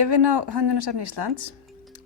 ég vinn á Hönnunarsafni Íslands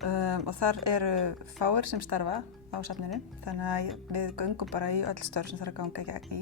og þar eru fáir sem starfa á safninu, þannig að við göngum bara í öll störf sem þarf að ganga í,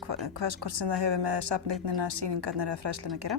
hvort sem það hefur með safneignina, sýningarnar eða fræðsluna að gera.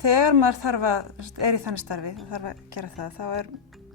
Þegar maður er í þannig starfi og þarf að gera það, þá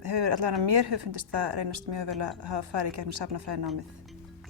hefur allavega mér fundist það reynast mjög vel að hafa farið í gegnum safnafræðinámið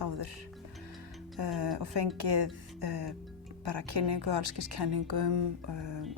áður og fengið bara kynningu á alls kyns kenningum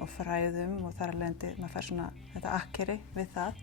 og fræðum og þar af leiðandi maður fær svona þetta akkeri við það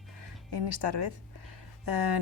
inn í starfið.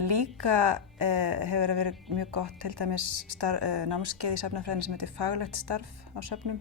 Líka hefur verið mjög gott til dæmis námskeið í safnafræðinni sem heitir faglegt starf á söfnum,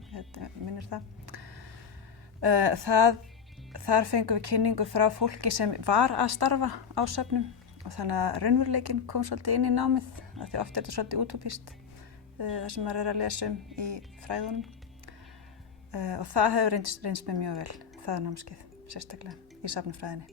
minnir það. Þar fengum við kynningu frá fólki sem var að starfa á söfnum og þannig að raunveruleikinn kom svolítið inn í námið af því oft þetta svolítið útópískt það sem maður að lesa í fræðunum og það hefur reynst mér mjög vel, það námskeið sérstaklega í safnafræðinni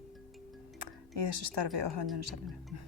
í þessu starfi á Hönnunarsafninu.